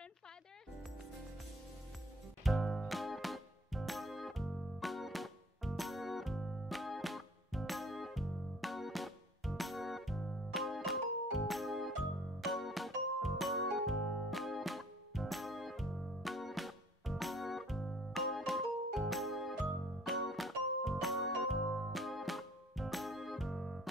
grandfather?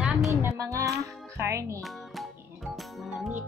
Namin na mga karne, mga meat.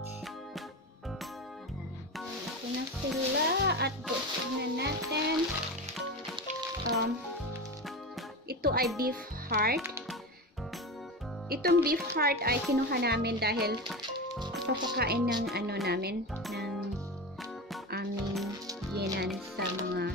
Ito na sila at busin na natin. Ito ay beef heart. Itong beef heart ay kinuha namin dahil papakain ng namin, ng aming ginan sa mga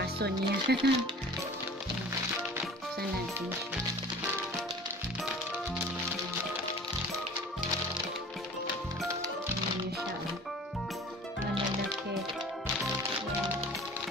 aso niya. Buksan natin siya.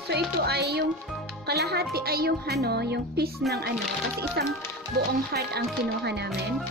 So ito ay yung kalahati ay yung yung piece ng kasi isang buong heart ang kinuha namin.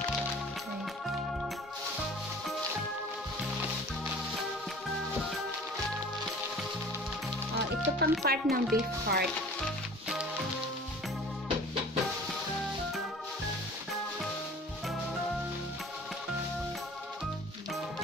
Ito pang part ng beef heart.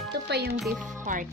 Ito pa yung beef heart.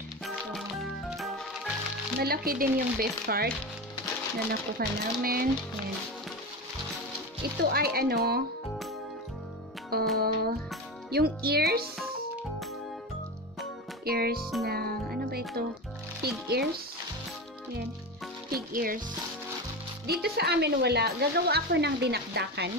Malaki din yung beef heart na nakuha namin. Ayan. Ito ay yung ears ng ano ba ito? Pig ears. Ayan. Pig ears. Dito sa amin wala. Gagawa ako ng dinakdakan.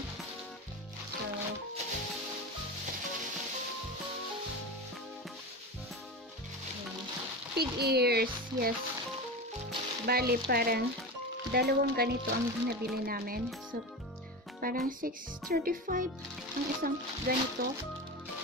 So, ayan. Pig ears. Yes. Bali, parang dalawang ganito ang nabili namin. So, parang 635 ang isang ganito.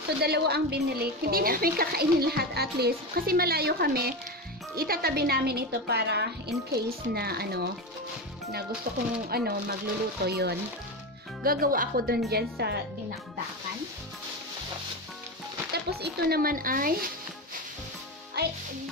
So, dalawa ang binili. Hindi namin kakainin lahat at least. Kasi malayo kami. Itatabi namin ito para in case na na gusto kong magluluto yon. Gagawa ako dun dyan sa dinakdakan. Tapos, ito naman ay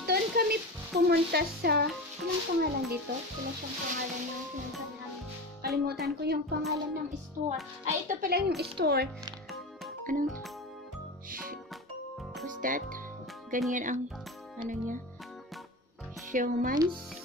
doon kami pumunta sa anong pangalan dito? Sila siyang pangalan yung pinuntahan namin. Kalimutan ko yung pangalan ng store. Ay, ito pala yung store. Anong? What's that? Ganyan ang niya? Showmans?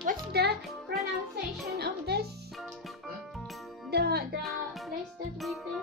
What's the pronunciation of this? The place that we go?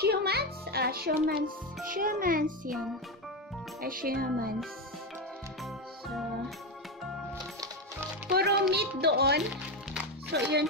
Showmans? Showmans. Showmans yung. Showmans. Puro meat doon. So, yun.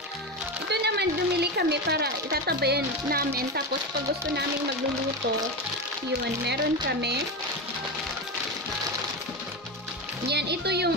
Ito naman, dumili kami para itatabayan namin. Tapos, pag gusto namin magluluto, yun, meron kami. Yan, ito yung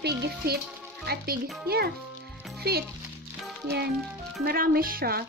pig feet. At pig, yeah, feet. Yan, marami siya.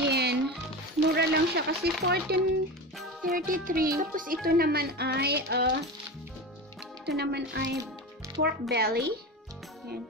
Yan, mura lang siya kasi 14.33. Tapos, ito naman ay pork belly. Yan.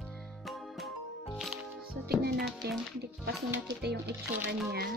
So, tignan natin. Hindi ko kasi nakita yung itsura niya.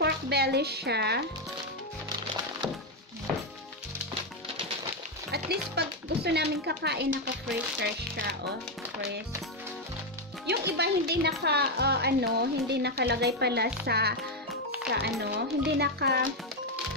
Pork belly siya. At least, pag gusto namin kakain, naka-fresh siya. Oh, fresh. Yung iba, hindi hindi nakalagay pala sa hindi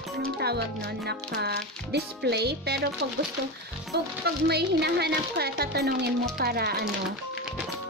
anong tawag nun? Naka-display. Pero pag pag may hinahanap ka, tatanungin mo para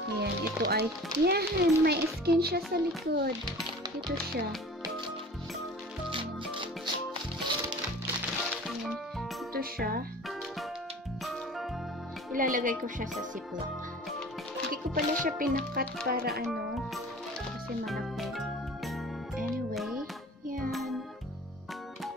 yan, ito ay, yan, may skin siya sa likod. Ito siya. Yan, ito siya. Ilalagay ko siya sa ziplock. Hindi ko pala siya pinakat para kasi malaki. Anyway, yan.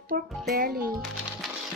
Pork belly.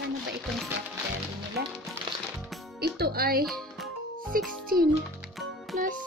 Ano ba itong pork belly nila? Ito ay 16 plus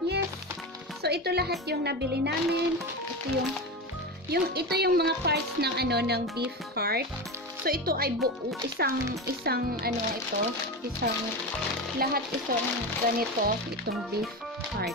yes. So ito lahat yung nabili namin. Ito ito yung mga parts ng ano ng beef heart. So ito ay isang ano ito, lahat isang ganito itong beef heart.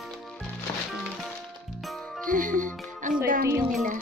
Ang So, dami ito yung nila.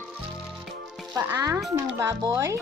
Paa ng baboy.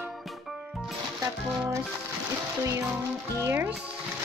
Tapos ito yung ears,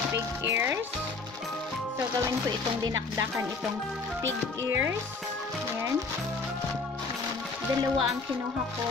pig ears. So gawin ko itong dinakdakan itong pig ears. Ayan. Dalawa ang kinuha ko.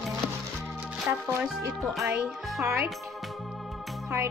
Ayan. Tapos ito ay heart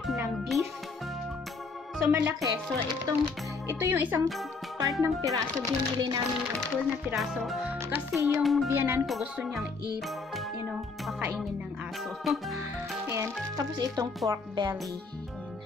ng beef. So malaki. So ito yung isang part ng piraso. Binili namin yung full na piraso kasi yung biyanan ko gusto niyang pakainin ng aso. Ayan. Tapos itong pork belly. Ayan.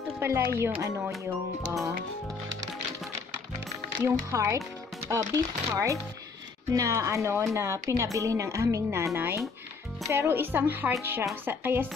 Ito pala yung yung heart, beef heart na na pinabili ng aming nanay. Pero isang heart siya, kaya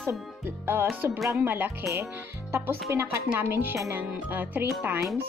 sobrang malaki. Tapos pinakat namin siya ng 3 times.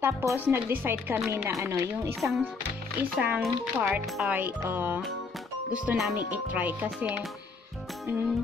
Tapos nag-decide kami na yung isang part ay gusto naming i-try kasi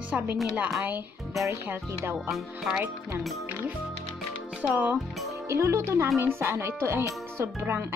sabi nila ay very healthy daw ang heart ng beef. So iluluto namin sa ito ay sobrang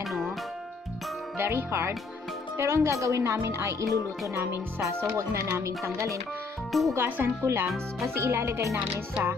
very hard. Pero ang gagawin namin ay iluluto namin so wag na naming tanggalin. Huhugasan ko lang kasi ilalagay namin sa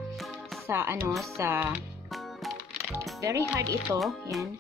very hard ito. Yan.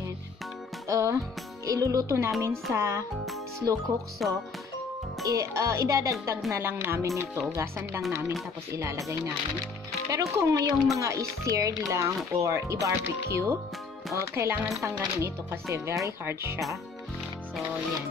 Yan. Iluluto namin sa slow cook. So idadagdag na lang namin ito. Hugasan lang namin tapos ilalagay namin. Pero kung yung mga is-seared lang or i-barbecue, kailangan tanggalin ito kasi very hard siya. So, yan.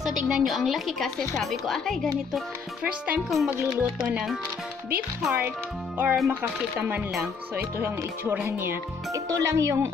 So, tignan nyo. Ang laki kasi sabi ko, ay, ganito. First time kong magluluto ng beef heart or makakita man lang. So, ito yung itsura niya. Ito lang yung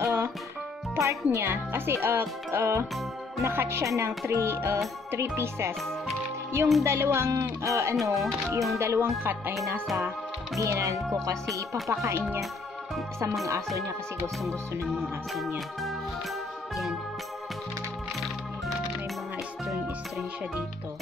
part niya. Kasi, nakat siya ng 3 pieces. Yung dalawang, yung dalawang cut ay nasa biyanan ko kasi ipapakain niya sa mga aso niya kasi gustong-gusto ng mga aso niya. Yan. May mga string siya dito.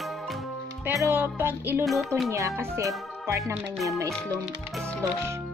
Pero pag iluluto niya kasi part naman niya may slow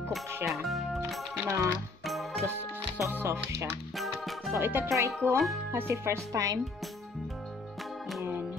cook siya. So soft siya. So ita-try ko kasi first time. Yan.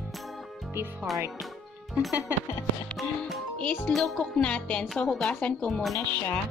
Beef heart. I-slow cook natin. So hugasan ko muna siya.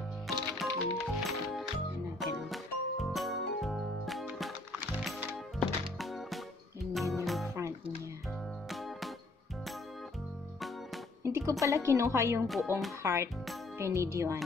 Hindi ko pala kinuha yung buong heart, pinidyoan.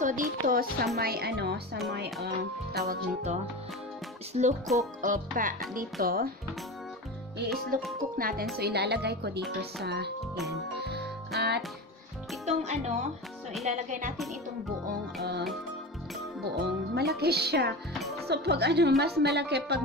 So dito sa may tawag nito, slow cook dito. I-slow cook natin. So ilalagay ko dito sa yan. At itong so ilalagay natin itong buong malaki siya. So pag mas malaki pag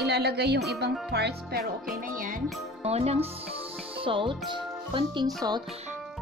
ilalagay yung ibang parts pero okay na yan. Ng salt, konting salt.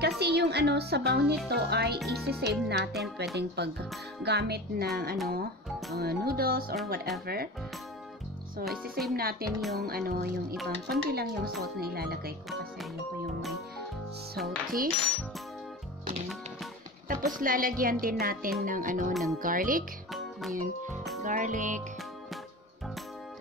Kasi yung sabaw nito ay isi-save natin. Pwedeng paggamit ng noodles or whatever. So isi-save natin yung yung ibang konti lang yung salt na ilalagay ko kasi ayoko yung may salty. Ayan. Tapos lalagyan din natin ng ng garlic. Ayan, garlic.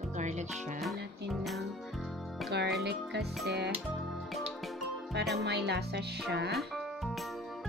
So, garlic siya. Natin ng garlic kasi para may lasa siya.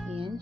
Ayan.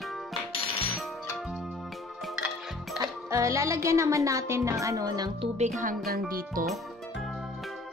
At lalagyan naman natin ng ng tubig hanggang dito.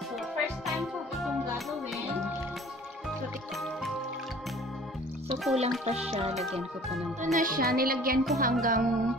So first time ko itong gagawin. So kulang pa siya, lagyan ko pa ng na siya, nilagyan ko hanggang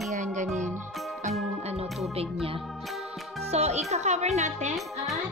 yan ganyan ang tubig niya. So ika-cover natin at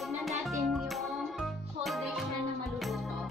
tingnan natin yung whole day siya na maluluto.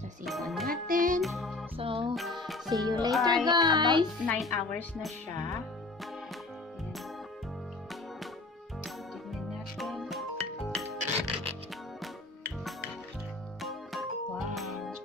Sasipan natin. So see you later, guys. About 9 hours na siya.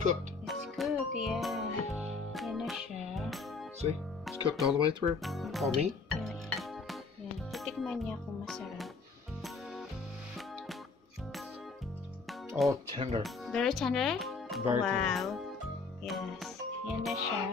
cooked. It's cooked, yan. Yan na siya. See? It's cooked all the way through. All meat. Yan. Titikman niya kung masarap. Oh, tender. Very tender? Very Wow. Yes. Yan na siya.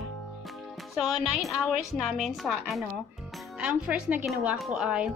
So, 9 hours namin sa ano. Ang first na ginawa ko ay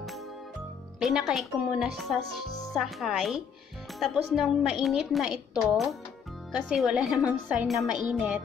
linakay ko muna sa high. Tapos nung mainit na ito, kasi wala namang sign na mainit,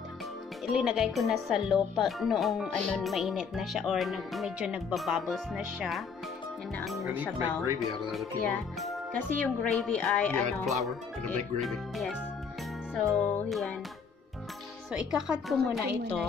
linagay ko na sa low noong ano, mainit na siya or medyo nagbabubbles na siya. Yan na ang And you can make sabaw. gravy out of that if you Yeah. want. Kasi yung gravy ay You add ano. flour and Yeah. make gravy. Yes. So, yan. So, ikakat ko muna ito.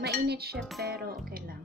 Mainit siya pero okay lang.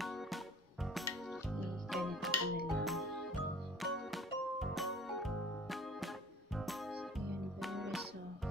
Ganito ko na lang. Ayan, very soft.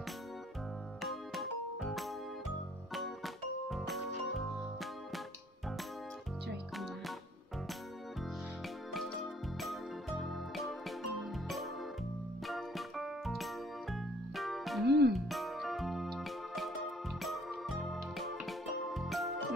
Try ko na.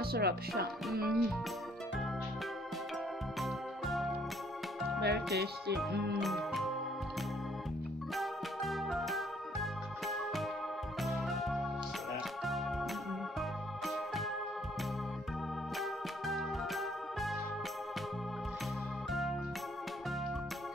Masarap siya. Very tasty.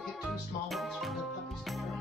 Get 2 small ones for the puppies to try.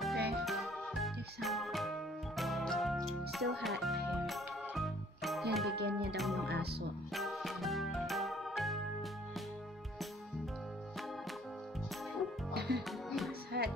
Okay. Take some. Still hot here. Yan, bigyan niya daw ng aso. It's hot.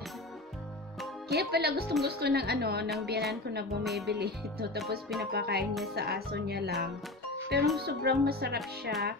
Kaya pala gustong-gusto ng ano, ng biyanan ko na bumibili ito. Tapos pinapakain niya sa aso niya lang. Pero sobrang masarap siya.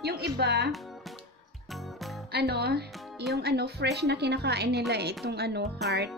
Yung iba, ano, yung ano, fresh na kinakain nila itong ano, heart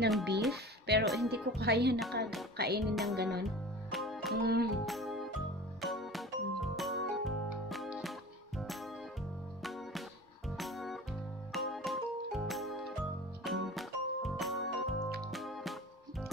ng beef. Pero hindi ko kaya nakakainin ng ganun.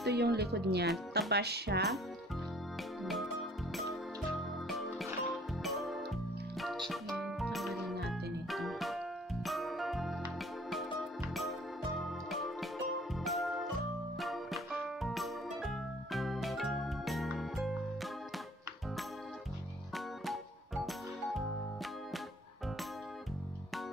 Ito yung likod niya. Taba siya. Tanggalin natin ito.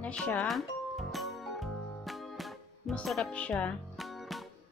Na siya. Masarap siya.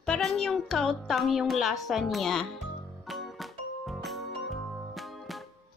Parang yung cow tongue yung lasa niya.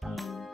Ayan.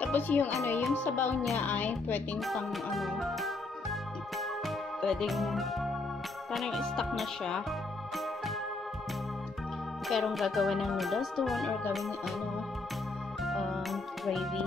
Tapos yung ano, yung sabaw niya ay pwedeng pang ano, pwedeng parang stuck na siya. Pero gagawa ng noodles doon or gawin ano, gravy.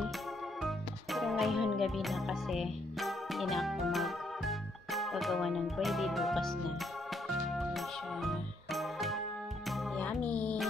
Pero ngayon gabi na kasi hindi na ako magagawa ng gravy, bukas na. Ayan siya. Yummy!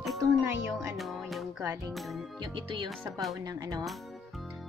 Ito na yung ano, yung galing dun. Yung ito yung sabaw ng ano,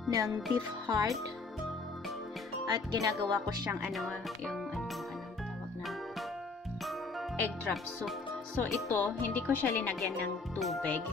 ng beef heart. At ginagawa ko siyang ano, yung anong tawag na egg drop soup. So ito, hindi ko siya linagyan ng tubig.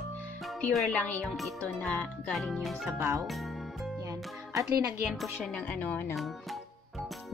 Pure lang yung ito na galing yung sabaw. Yan. At linagyan ko siya ng ano, ng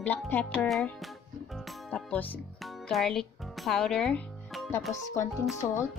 black pepper, tapos garlic powder, tapos konting salt.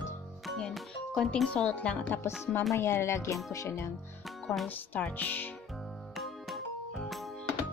Yan. konting salt lang. Tapos mamaya lagyan ko siya ng cornstarch.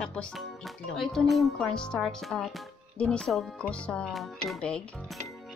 Tapos itlog. Ito na yung cornstarch at dinisolve ko sa tubig.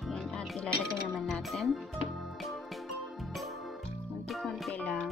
Yan, at ilalagay naman natin. Konti-konti lang.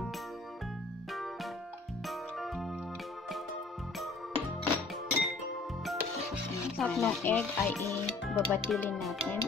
Tatlong egg ay ibabatilin natin.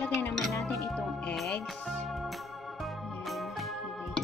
Lalagay naman natin itong eggs.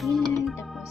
Ayan, tapos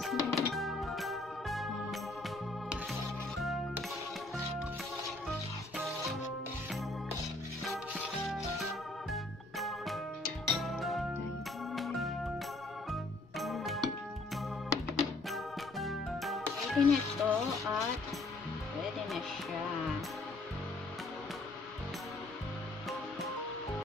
pwede na ito at pwede na siya.